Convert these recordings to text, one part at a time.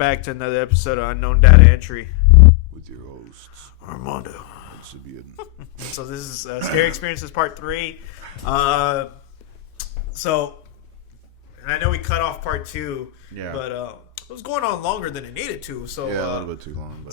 back to another episode of Unknown Data Entry. With your hosts, Armando. and So this is Scary Experiences Part 3. So, and I know we cut off Part 2, but it was going on longer than it needed to. So yeah, a little bit too long.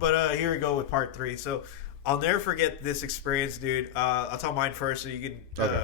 But here we go with Part 3. So I'll never forget this experience, dude. I'll tell mine first so you can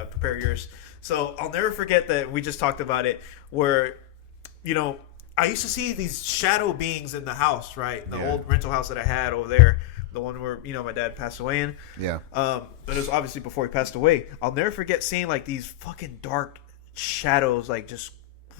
prepare yours. So I'll never forget that we just talked about it where, you know, I used to see these shadow beings in the house, right? The old rental house that I had over there. The one where, you know, my dad passed away in. Yeah. But it was obviously before he passed away. I'll never forget seeing, like, these fucking dark shadows, like, just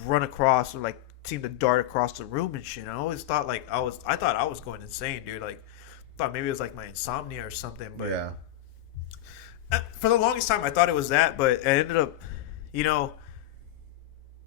run across or, like, seem to dart across the room and shit. I always thought, like, I thought I was going insane, dude. Like, thought maybe it was, like, my insomnia or something. But yeah. For the longest time, I thought it was that. But it ended up, you know,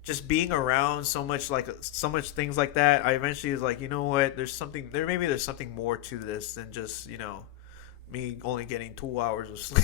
just being around so much things like that, I eventually was like, you know what? There's something more to this than just, you know, me only getting 2 hours of sleep.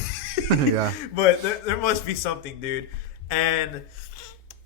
Yeah. But there must be something, dude. And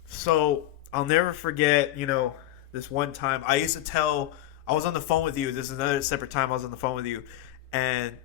so I'll never forget, you know, this one time I was on the phone with you. This is another separate time I was on the phone with you, and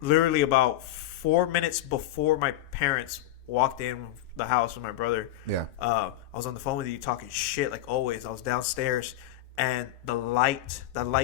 literally about 4 minutes before my parents walked in the house with my brother. Yeah. I was on the phone with you talking shit like always. I was downstairs and the light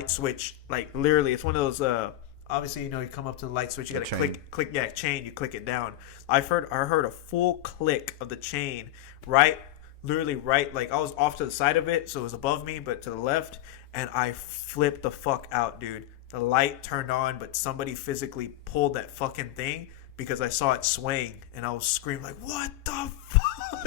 switch, like literally, it's one of those. Obviously, you know, you come up to the light switch, you gotta click, chain. You click it down. I heard a full click of the chain, literally right. Like I was off to the side of it, so it was above me, but to the left, and I flipped the fuck out, dude. The light turned on, but somebody physically pulled that fucking thing. Because I saw it swaying, and I was screaming like, "What the fuck?"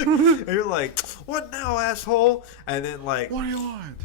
And you're like, "What now, asshole?" And then like, "What do you want?"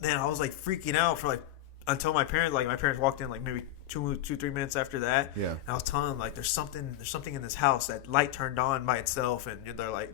Then I was like freaking out for like until my parents walked in like maybe 2-3 minutes after that. Yeah. And I was telling them like, "There's something in this house. That light turned on by itself," and they're like,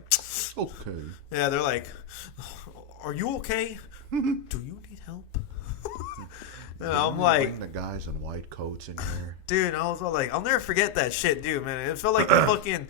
"Okay." Yeah, they're like, "Are you okay? Do you need help?" And I'm like, the guys in white coats in here, dude. I was all like, I'll never forget that shit, dude. Man, it felt like a fucking.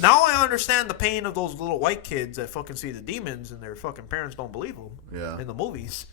Now I understand the pain of those little white kids that fucking see the demons and their fucking parents don't believe them. Yeah. In the movies.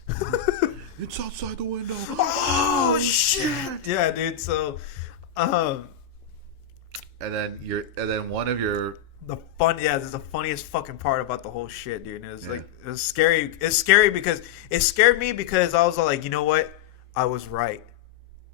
It's outside the window. Oh shit! Yeah, dude. So, and then one of your. This is the funniest fucking part about the whole shit, dude. It was scary. It's scary because it scared me because I was like, you know what? I was right.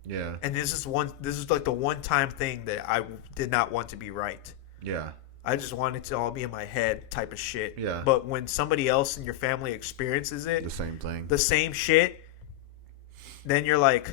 Yeah. And this is like the one time thing that I did not want to be right. Yeah. I just wanted to all be in my head type of shit. Yeah. But when somebody else in your family experiences it, the same thing, the same shit, then you're like,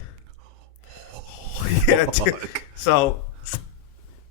oh, yeah, dude. So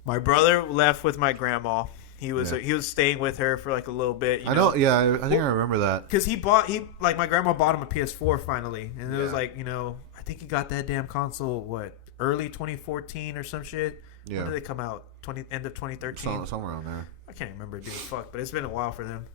my brother left with my grandma. He was staying with her for like a little bit. I know. Yeah, I think I remember that. Because my grandma bought him a PS4 finally, and it was like, you know, I think he got that damn console early 2014 or some shit. Yeah. When did they come out? End of 2013. Somewhere around there. I can't remember, dude. Fuck, but it's been a while for them.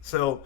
So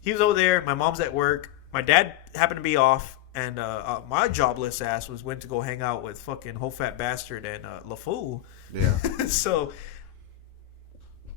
he was over there. My mom's at work. My dad happened to be off, and my jobless ass went to go hang out with fucking Whole Fat Bastard and LaFool. Yeah. So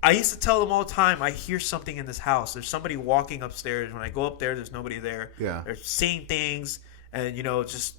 I used to tell them all the time, I hear something in this house. There's somebody walking upstairs. When I go up there, there's nobody there. Yeah. They're seeing things and, you know, just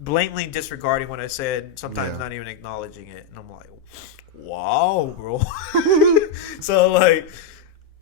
blatantly disregarding what I said, sometimes not even acknowledging it. And I'm like, wow, bro. So, like,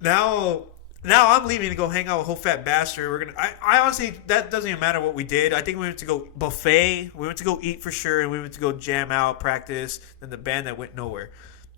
now I'm leaving to go hang out with Whole Fat Bastard. I honestly, that doesn't even matter what we did. I think we went to go buffet. We went to go eat for sure. And we went to go jam out, practice. And the band that went nowhere.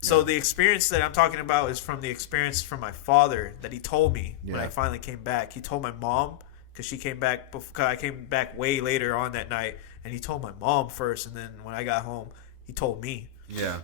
So the experience that I'm talking about is from the experience from my father that he told me when I finally came back. He told my mom because she came back before I came back way later on that night, and he told my mom first, and then when I got home, he told me. Yeah.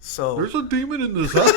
So there's a demon in this house.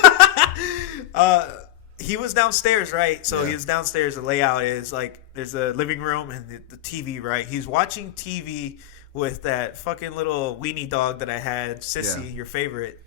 He was downstairs, right? So he was downstairs. The layout is like there's a living room and the TV, right? He's watching TV with that fucking little weenie dog that I had, Sissy, your favorite.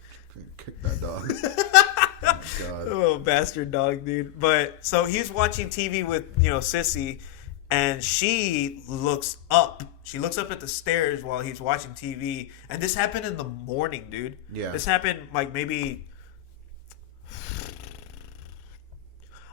Kick that dog. God. Oh, bastard dog, dude. But so he's watching TV with, you know, Sissy, and she looks up. She looks up at the stairs while he's watching TV. And this happened in the morning, dude. Yeah. This happened like maybe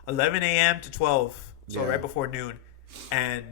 11 a.m. to 12. So right before noon. and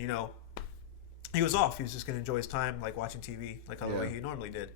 he was off. He was just gonna enjoy his time, like watching TV, like the way he normally did.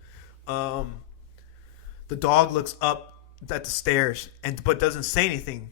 The dog looks up at the stairs but doesn't say anything.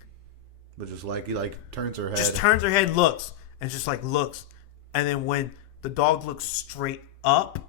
But just like he turns her head. Just turns her head, looks, and just like looks, and then when the dog looks straight up,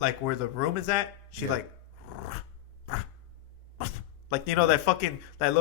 like where the room is at, she like that fucking that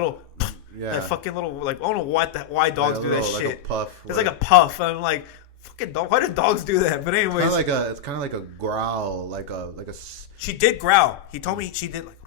fucking little like I don't know why dogs do that shit. Like a puff. It's like a puff. I'm like, fucking dog. Why do dogs do that? But anyways, it's kind of like a growl, like a. She did growl. He told me she did like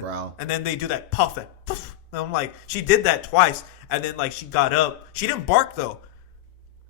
growl, and then they do that puff, that puff. And I'm like, she did that twice, and then like she got up. She didn't bark though,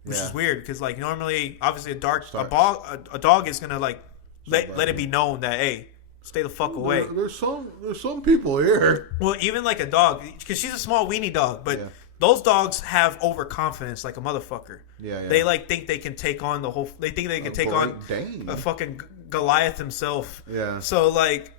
which is weird because like normally, obviously a dog is gonna like let it be known that hey, stay the fuck away. There's some people here. Well, even like a dog, because she's a small weenie dog, but those dogs have overconfidence like a motherfucker. Yeah. They like think they can take on the whole. They think they can take on a fucking Goliath himself. Yeah. So like,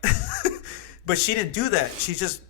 but she didn't do that. She just.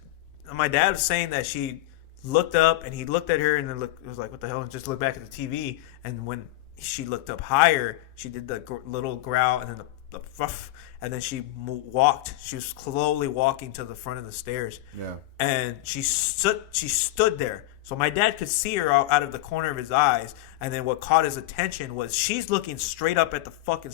My dad was saying that she looked up and he looked at her and then was like, "What the hell?" and just looked back at the TV. And when she looked up higher, she did the little growl and then the ruff, and then she walked. She was slowly walking to the front of the stairs. Yeah. And she stood there. So my dad could see her out of the corner of his eyes. And then what caught his attention was she's looking straight up at the fucking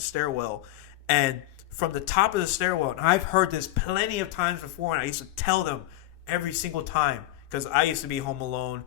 stairwell. And from the top of the stairwell, and I've heard this plenty of times before, and I used to tell them every single time, because I used to be home alone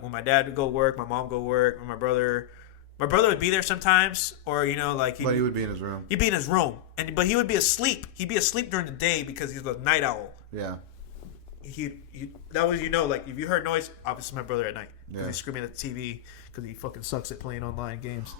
when my dad would go work, my mom would go work, or my brother would be there sometimes, or but he would be in his room. He'd be in his room, but he would be asleep. He'd be asleep during the day because he's a night owl. Yeah. That was like if you heard noise, obviously my brother at night because he's screaming at the TV because he fucking sucks at playing online games.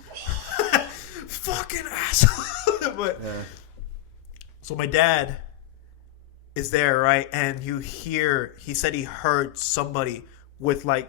Fucking asshole. But so my dad is there, right? And he said he heard somebody with like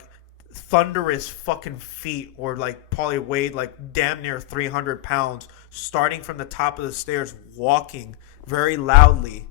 thunderous fucking feet, or like probably weighed like damn near 300 pounds, starting from the top of the stairs, walking very loudly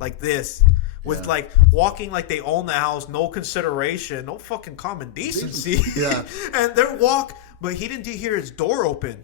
like this, with like walking like they own the house, no consideration, no fucking common decency. Yeah. And their walk, but he didn't hear his door open.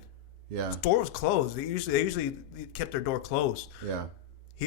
Yeah. His door was closed. They usually kept their door closed. Yeah.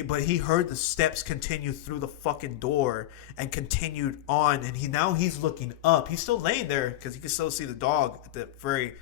But he heard the steps continue through the fucking door and continued on, and he's looking up. He's still laying there because he can still see the dog at the very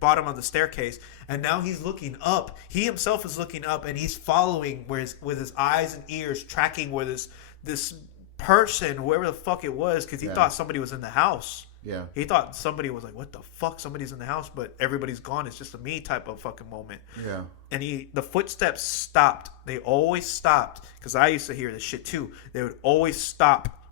bottom of the staircase, and now he's looking up. He himself is looking up, and he's following with his eyes and ears, tracking where this person, whoever the fuck it was, because he thought somebody was in the house. Yeah. He thought somebody was like, what the fuck? Somebody's in the house, but everybody's gone. It's just a me type of fucking moment. Yeah. And the footsteps stopped. They always stopped. Because I used to hear this shit too. They would always stop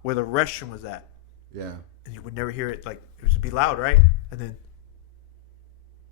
where the restroom was at. Yeah. And you would never hear it. Like, it would just be loud, right? And then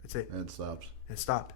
that's it. And it stops. And it stopped.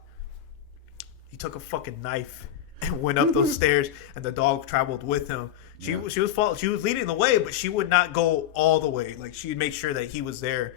He took a fucking knife and went up those stairs, and the dog traveled with him. She was leading the way, but she would not go all the way. Like, she would make sure that he was there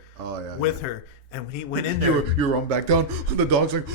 with her. And when he went in there, you run back down. The dog's like,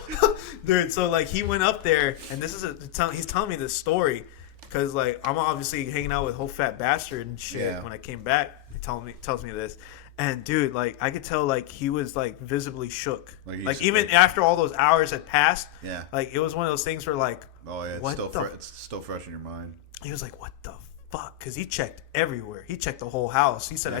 dude. So like he went up there, and this is he's telling me this story because like I'm obviously hanging out with whole fat bastard and shit. Yeah. When I came back, he tells me this. And dude, like I could tell, like he was like visibly shook. Like even after all those hours had passed, like it was one of those things where like, it's still fresh in your mind. He was like, "What the fuck?" Because he checked everywhere. He checked the whole house. He said, "I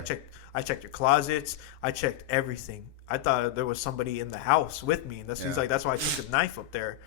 checked your closets. I checked everything. I thought there was somebody in the house with me." And he's like, "That's why I took the knife up there."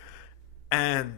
And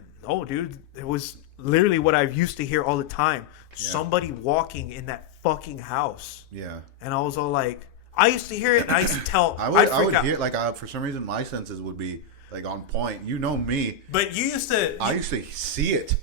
dude, it was literally what I've used to hear all the time. Yeah. Somebody walking in that fucking house. Yeah. And I was all like, I used to hear it, and I used to tell. I would hear like for some reason my senses would be like on point. You know me. But you used to. I used to see it.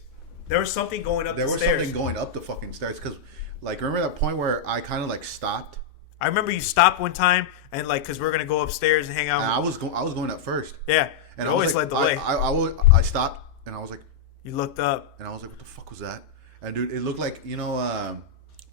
There was something going up the stairs. There was something going up the fucking stairs. Because, like, remember that point where I kind of, like, stopped? I remember you stopped one time, and, like, because we were going to go upstairs and hang out. I was going up first. Yeah. And I always led the way. I stopped, and I was like... You looked up. And I was like, what the fuck was that? And, dude, it looked like,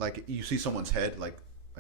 like, you see someone's head, like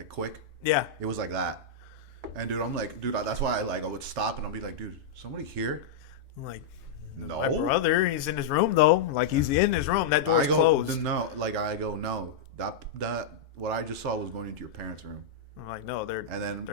quick. Yeah. It was like that. And, dude, I'm like, that's why I would stop, and I'll be like, dude, somebody here? I'm like... No. My brother, he's in his room though. Like he's in his room. That door's closed. No, like I go, no. That what I just saw was going into your parents' room. I'm like, no, they're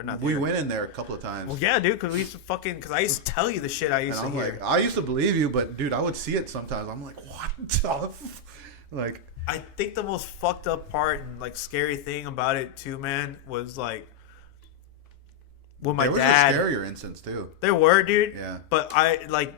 not. We went in there a couple of times. Well, yeah, dude, because because I used to tell you the shit I used to hear. Like, I used to believe you, but dude, I would see it sometimes. I'm like, what the like. I think the most fucked up part and like scary thing about it too, man, was like when my dad. There was a scarier instance too. There were, dude. Yeah. But I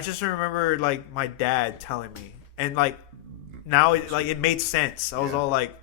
just remember like my dad telling me, and like now it made sense. I was all like,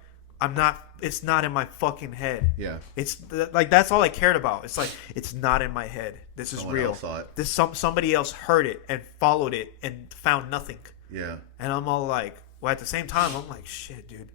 it's not in my fucking head. Yeah. It's like that's all I cared about. It's like it's not in my head. This is real. Else saw it. Somebody else heard it and followed it and found nothing. Yeah. And I'm all like, well, at the same time, I'm like, shit, dude.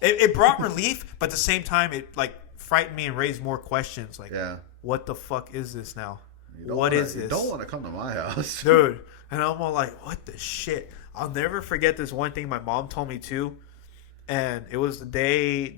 It brought relief, but at the same time, it like frightened me and raised more questions. Like, what the fuck is this now? What is this? You don't want to come to my house, dude. And I'm all like, what the shit? I'll never forget this one thing my mom told me too, and it was the day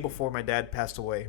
before my dad passed away.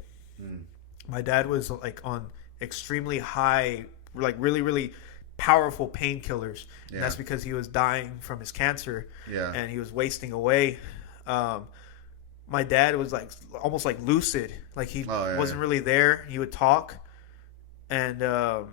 My dad was like on extremely high, like really, really powerful painkillers. And that's because he was dying from his cancer. Yeah. And he was wasting away. My dad was like almost like lucid. Like he wasn't really there. He would talk. And I'll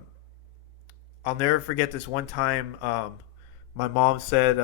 never forget this one time my mom said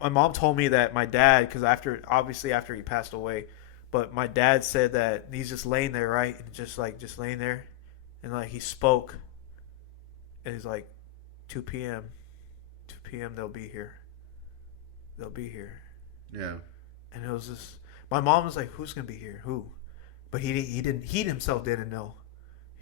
my mom told me that my dad, because after he passed away, but my dad said that he's just laying there, right? And just laying there. And like he spoke, and he's like, 2 p.m. They'll be here. Yeah. And it was just, my mom was like, who's gonna be here? Who? But he himself didn't know.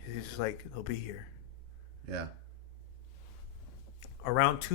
He's just like, they'll be here. Yeah. Around I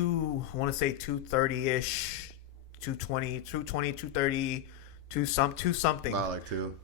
want to say 2:30ish, 2:20, 2:30, 2 something. Not like 2.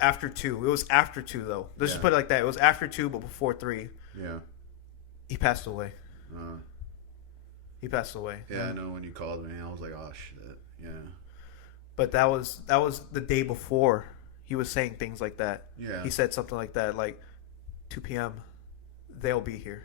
After 2. It was after 2 though. Let's just put it like that. It was after 2, but before 3. Yeah. He passed away. He passed away. Yeah, I know when you called me, I was like, oh shit. Yeah. But that was the day before. He was saying things like that. Yeah. He said something like that, like 2 p.m. They'll be here.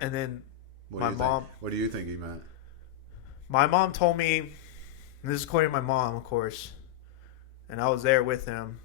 And then my mom. What do you think he meant? My mom told me, and this is according to my mom, of course, and I was there with him.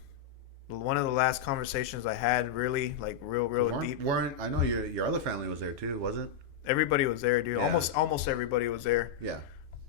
One of the last conversations I had, really, like real deep. I know your other family was there too, was it? Everybody was there, dude. Yeah. Almost everybody was there. Yeah.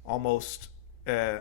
Almost. One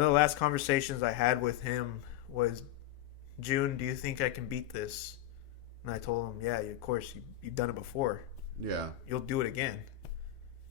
of the last conversations I had with him was, June, do you think I can beat this? And I told him, yeah, of course, you've done it before. Yeah. You'll do it again.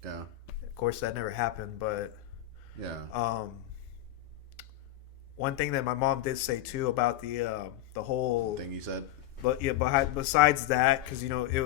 Yeah. Of course, that never happened, but... Yeah. One thing that my mom did say, too, about the whole... thing he said? But yeah, besides that, because,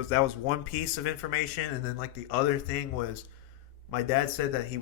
that was one piece of information, and then, like, the other thing was, my dad said that he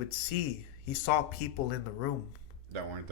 saw people in the room. That weren't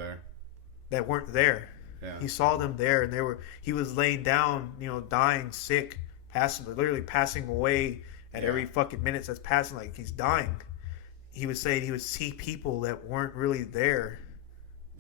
there. Yeah. He saw them there, and he was laying down, dying, sick, literally passing away at every fucking minute that's passing, like he's dying. He was saying he would see people that weren't really there.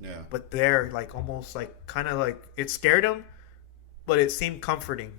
Yeah. But they're like almost like kind of like it scared him, but it seemed comforting.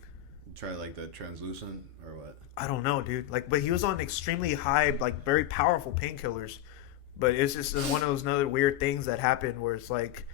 Try like the translucent or what? I don't know, dude. Like, but he was on extremely high, like very powerful painkillers. But it's just one of those other weird things that happened where it's like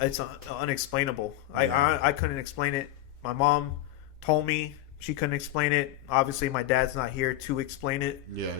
it's unexplainable. Yeah. I couldn't explain it. My mom told me she couldn't explain it. Obviously, my dad's not here to explain it. Yeah.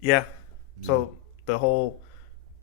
Yeah. So the whole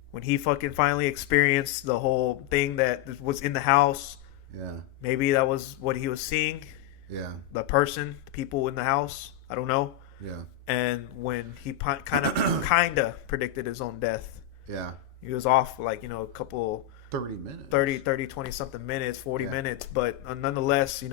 when he fucking finally experienced the whole thing that was in the house. Yeah. Maybe that was what he was seeing. Yeah. The people in the house. I don't know. Yeah. And when he kind of predicted his own death. Yeah. He was off like, a couple 30 minutes. 20 something minutes, 40 minutes, but nonetheless,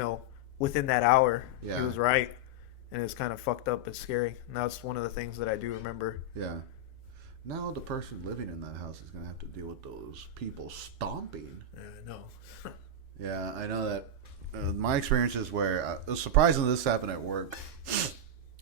within that hour, he was right. And it's kind of fucked up and scary. And that's one of the things that I do remember. Yeah. Now the person living in that house is going to have to deal with those people stomping. Yeah, I know. Yeah, I know that. My experiences where it was surprising this happened at work.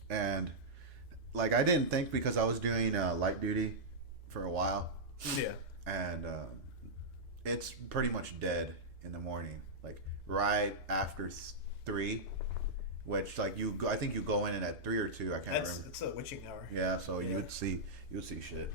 And like I didn't think because I was doing light duty for a while. Yeah. And it's pretty much dead in the morning, like right after 3, which like I think you go in at 3 or 2. I can't remember. It's a witching hour. Yeah, so you would see shit.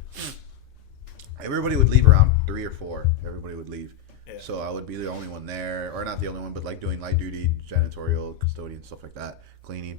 everybody would leave around 3 or 4. Everybody would leave. Yeah. So I would be the only one there, or not the only one, but like doing light duty, janitorial, custodian, stuff like that, cleaning.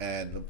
And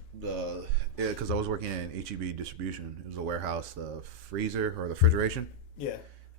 because I was working in HEB distribution, it was the warehouse, the freezer or the refrigeration. Yeah.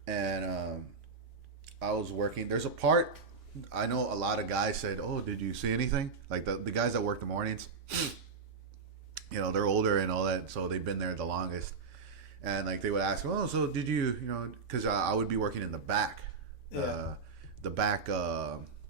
And I was working. There's a part. I know a lot of guys said, "Oh, did you see anything?" Like the guys that work the mornings. You know, they're older and all that, so they've been there the longest. And like they would ask, "Oh, so did you know?" Because I would be working in the back, the back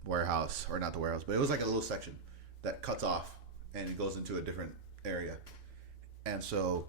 warehouse, or not the warehouse, but it was like a little section that cuts off and it goes into a different area. And so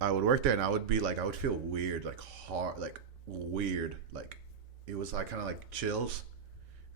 I would work there, and I would be like, I would feel weird, like hard, like weird, like it was like kind of like chills,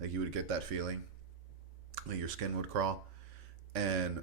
like you would get that feeling, like your skin would crawl. And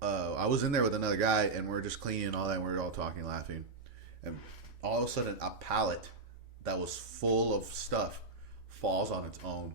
I was in there with another guy, and we're just cleaning and all that, and we're all talking, laughing, and all of a sudden a pallet that was full of stuff falls on its own.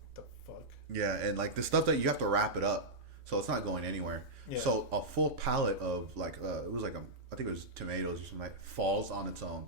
What the fuck? Yeah, and like the stuff that you have to wrap it up, so it's not going anywhere. Yeah. So a full pallet of like it was like I think it was tomatoes or something, like, falls on its own.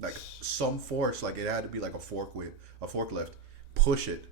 Like some force, like it had to be like a forklift, push it,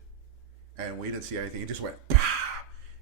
and we didn't see anything. It just went, pah!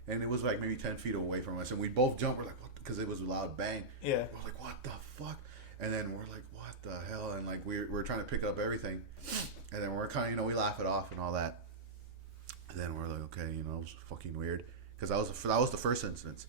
And it was like maybe 10 feet away from us, and we both jumped. We're like, what? Because it was a loud bang. Yeah. We're like, what the fuck? And then we're like, what the hell? And like we're trying to pick up everything, and then we're kind of we laugh it off and all that. And then we're like, okay, it was fucking weird because that was the first instance.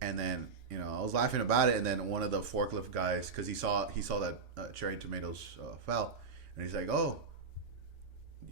And then I was laughing about it, and then one of the forklift guys, because he saw that cherry tomatoes fell, and he's like, "Oh,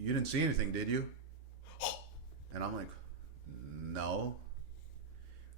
you didn't see anything, did you?" And I'm like, "No."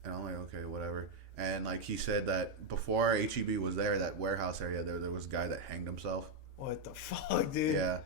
And I'm like, "Okay, whatever." And like he said that before HEB was there, that warehouse area, there was a guy that hanged himself. What the fuck, dude? Yeah,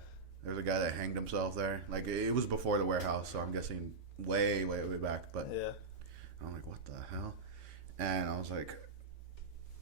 there was a guy that hanged himself there. Like it was before the warehouse, so I'm guessing way back. But yeah, I'm like, what the hell? And I was like,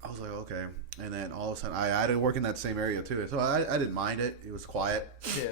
okay. And then all of a sudden, I had to work in that same area too, so I didn't mind it. It was quiet. Yeah.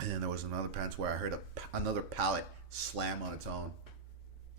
And then there was another pants where I heard another pallet slam on its own,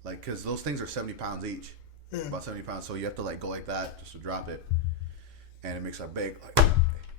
like because those things are 70 pounds each, about 70 pounds. So you have to like go like that just to drop it, and it makes a big like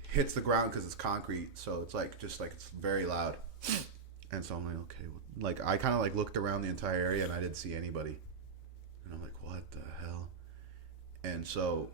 hits the ground because it's concrete, so it's like just like it's very loud. And so I'm like, okay, like I kind of like looked around the entire area and I didn't see anybody. And I'm like, what the hell? And so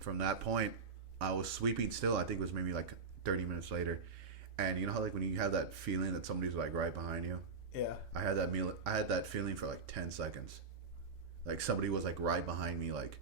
from that point, I was sweeping still. I think it was maybe like 30 minutes later. And you know how like when you have that feeling that somebody's like right behind you? Yeah. I had that feeling for like 10 seconds. Like somebody was like right behind me, like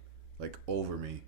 over me,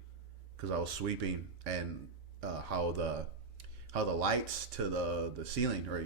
because I was sweeping, and how the lights to the ceiling, or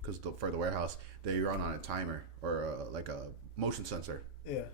because for the warehouse they run on a timer or like a motion sensor. Yeah.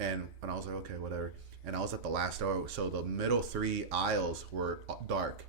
And I was like, okay, whatever. And I was at the last door, so the middle 3 aisles were dark,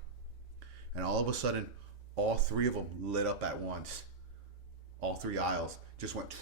and all of a sudden, all 3 of them lit up at once. All 3 aisles just went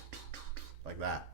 like that.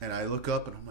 And I look up and I'm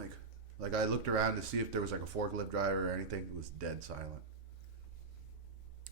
like I looked around to see if there was like a forklift driver or anything. It was dead silent.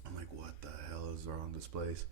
I'm like, what the hell is wrong with this place?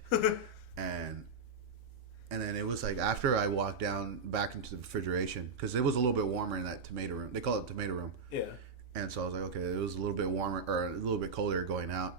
And then it was like after I walked down back into the refrigeration, because it was a little bit warmer in that tomato room. They call it tomato room. Yeah. And so I was like, okay, it was a little bit warmer or a little bit colder going out.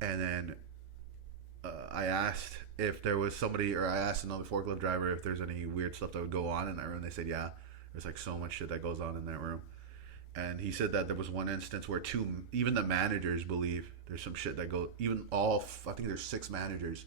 And then I asked if there was somebody, or I asked another forklift driver if there's any weird stuff that would go on in that room. They said, yeah, there's like so much shit that goes on in that room. And he said that there was one instance where even the managers believe there's some shit that go, I think there's 6 managers,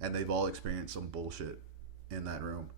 and they've all experienced some bullshit in that room.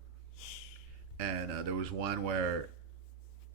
And there was one where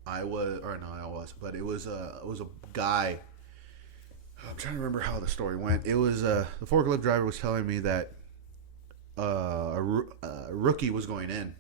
it was a guy. I'm trying to remember how the story went. It was the forklift driver was telling me that a rookie was going in,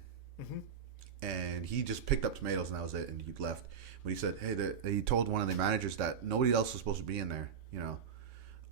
and he just picked up tomatoes and that was it, and he left. But he said, hey, he told one of the managers that nobody else was supposed to be in there,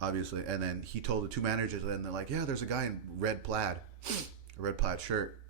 obviously. And then he told the 2 managers, and they're like, yeah, there's a guy in a red plaid shirt.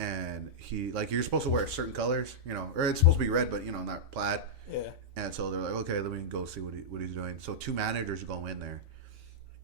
And he, like, you're supposed to wear certain colors, or it's supposed to be red, but, not plaid. Yeah. And so they're like, okay, let me go see what he's doing. So 2 managers go in there.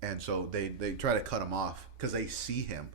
And so they try to cut him off because they see him.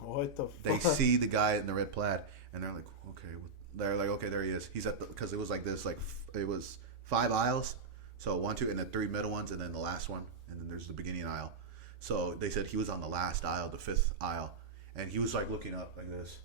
What the fuck? They see the guy in the red plaid, and they're like, okay. They're like, okay, there he is. He's because it was like this, like, it was 5 aisles. So 1, 2, and then 3 middle ones, and then the last one, and then there's the beginning aisle. So they said he was on the last aisle, the 5th aisle, and he was like looking up like this,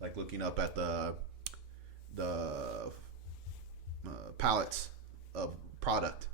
like looking up at the pallets of product,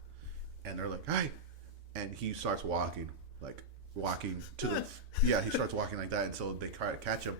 and they're like, "Hey," and he starts walking to the he starts walking like that, and so they try to catch him,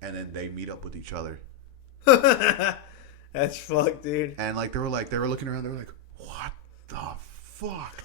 and then they meet up with each other. That's fucked, dude. And like they were looking around, they were like, "What the fuck?"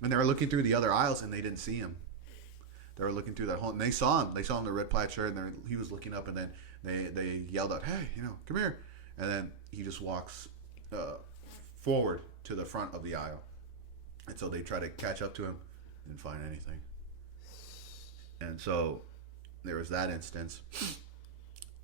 And they were looking through the other aisles, and they didn't see him. They were looking through that whole, and they saw him. They saw him in the red plaid shirt, and he was looking up, and then they yelled out, "Hey, come here!" And then he just walks forward to the front of the aisle, and so they try to catch up to him, didn't find anything. And so there was that instance,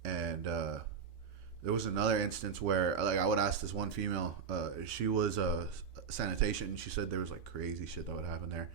and there was another instance where, like, I would ask this one female, she was sanitation, and she said there was like crazy shit that would happen there,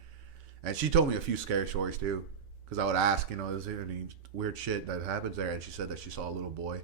and she told me a few scary stories too, because I would ask, is there any weird shit that happens there, and she said that she saw a little boy,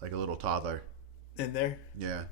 like a little toddler, in there. Yeah,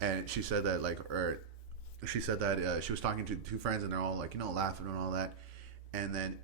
and she said that she was talking to 2 friends, and they're all like laughing and all that, and then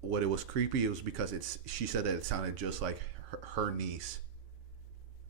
what it was creepy, it was because she said that it sounded just like her niece,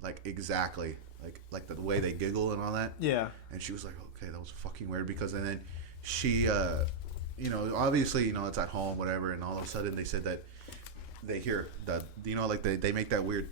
like exactly like the way they giggle and all that. Yeah. And she was like, okay, that was fucking weird, because and then she obviously it's at home, whatever, and all of a sudden they said that they hear that like they make that weird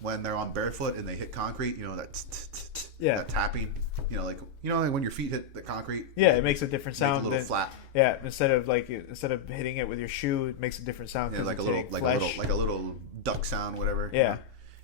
when they're on barefoot and they hit concrete, that tapping, like when your feet hit the concrete. Yeah, it makes a different sound. A little flat. Yeah, instead of hitting it with your shoe, it makes a different sound. Yeah, like a little duck sound, whatever. Yeah,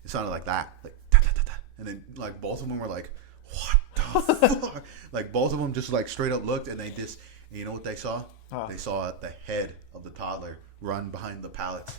it sounded like that, like da, da, da, da. And then like both of them were like, "What the fuck?" Like both of them just like straight up looked, and they just, and you know what they saw? They saw the head of the toddler run behind the pallets.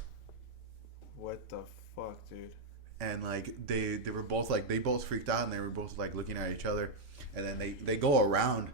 What the fuck, dude? And like they were both like, they both freaked out, and they were both like looking at each other, and then they go around,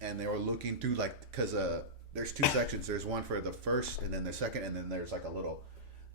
and they were looking through, like, because there's 2 sections. There's one for the first, and then the second, and then there's like a little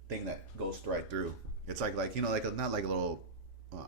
thing that goes right through. It's like not like a little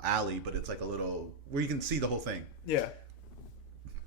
alley, but it's like a little where you can see the whole thing. Yeah.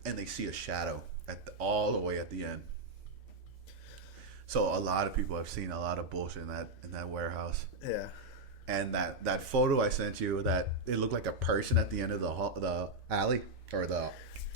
And they see a shadow all the way at the end. So a lot of people have seen a lot of bullshit in that warehouse. Yeah. And that photo I sent you, that it looked like a person at the end of the alley or the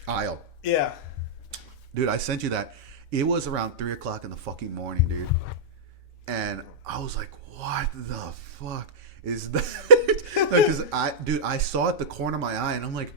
aisle. Yeah. Dude, I sent you that. It was around 3:00 in the fucking morning, dude. And I was like, what the fuck is that? Because I saw it at the corner of my eye, and I'm like,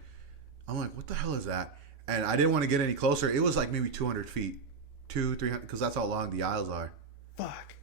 what the hell is that? And I didn't want to get any closer. It was like maybe 200 feet, 200-300, because that's how long the aisles are. Fuck.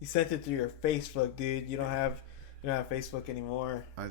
You sent it through your Facebook, dude. You don't have Facebook anymore. I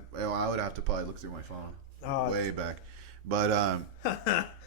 would have to probably look through my phone way back. But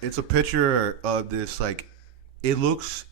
it's a picture of this, like, it looked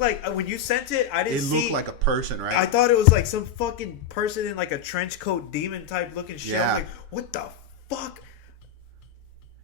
like, when you sent it, I didn't see. It looked like a person, right? I thought it was like some fucking person in like a trench coat demon type looking shit. Yeah. I'm like, what the fuck?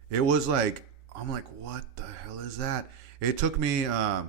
It was like, I'm like, what the hell is that? It took me, I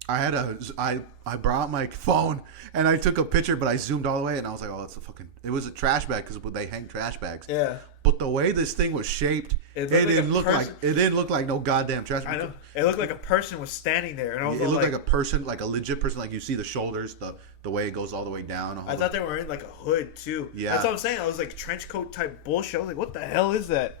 brought my phone and I took a picture, but I zoomed all the way, and I was like, oh, that's it was a trash bag, because they hang trash bags. Yeah. But the way this thing was shaped, it didn't look like no goddamn trash bag. I know. It looked like a person was standing there, and it looked like a person, like a legit person. Like you see the shoulders, the way it goes all the way down. I thought they were in like a hood too. Yeah, that's what I'm saying. I was like trench coat type bullshit. I was like, what the hell is that?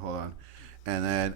Hold on, and then,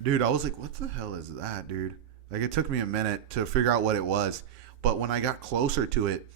dude, I was like, what the hell is that, dude? Like, it took me a minute to figure out what it was, but when I got closer to it,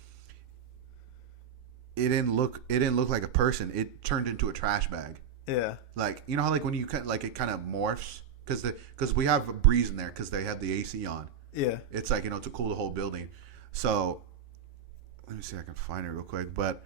it didn't look like a person. It turned into a trash bag. Yeah. Like, you know how, like, when you like it kind of morphs, because we have a breeze in there because they have the AC on. Yeah. It's like, to cool the whole building. So let me see if I can find it real quick. But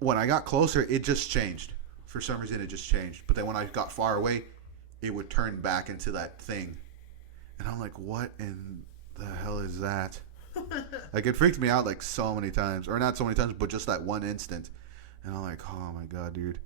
when I got closer, it just changed. For some reason, it just changed. But then when I got far away, it would turn back into that thing. And I'm like, what in the hell is that? Like, it freaked me out like so many times. Or not so many times, but just that one instant. And I'm like, oh my God, dude.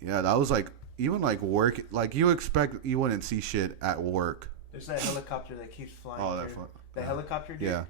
Yeah, that was like, even like work, like you wouldn't see shit at work. There's that helicopter that keeps flying. Oh, that the helicopter, dude? Yeah.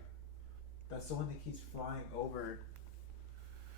That's the one that keeps flying over.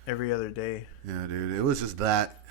every other day. Yeah, dude. It was just that,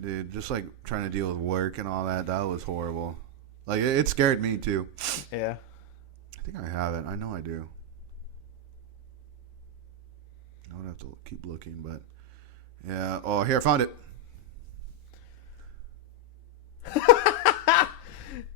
dude. Just like trying to deal with work and all that. That was horrible. Like it scared me too. Yeah. I think I have it. I know I do. I would have to keep looking, but yeah. Oh, here I found it.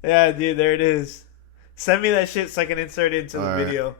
Yeah, dude. There it is. Send me that shit so I can insert it into the video.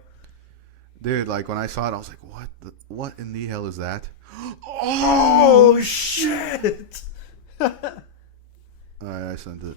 Dude, like when I saw it, I was like, what in the hell is that? Oh, shit. Alright, I sent it.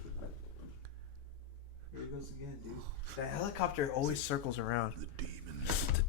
Here it goes again, dude. The helicopter always circles around. The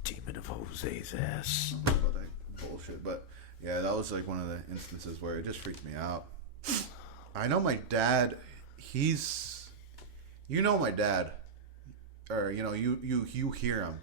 demon of Jose's ass. About that bullshit, but yeah, that was like one of the instances where it just freaked me out. I know my dad, you know my dad, or you know you hear him.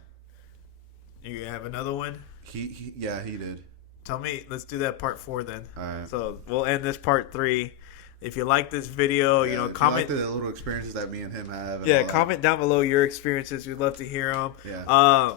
You have another one? He did. Tell me, let's do that part 4 then. All right. So we'll end this part 3. If you like this video, comment. You like the little experiences that me and him have. Yeah, comment down below your experiences. We'd love to hear them. Yeah.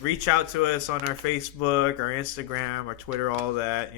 Reach out to us on our Facebook, our Instagram, our Twitter, all that.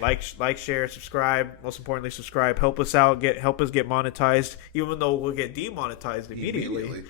Like, share, subscribe. Most importantly, subscribe. Help us out. Help us get monetized. Even though we'll get demonetized immediately.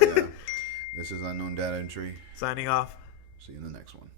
Yeah. This is Unknown Data Entry. Signing off. See you in the next one.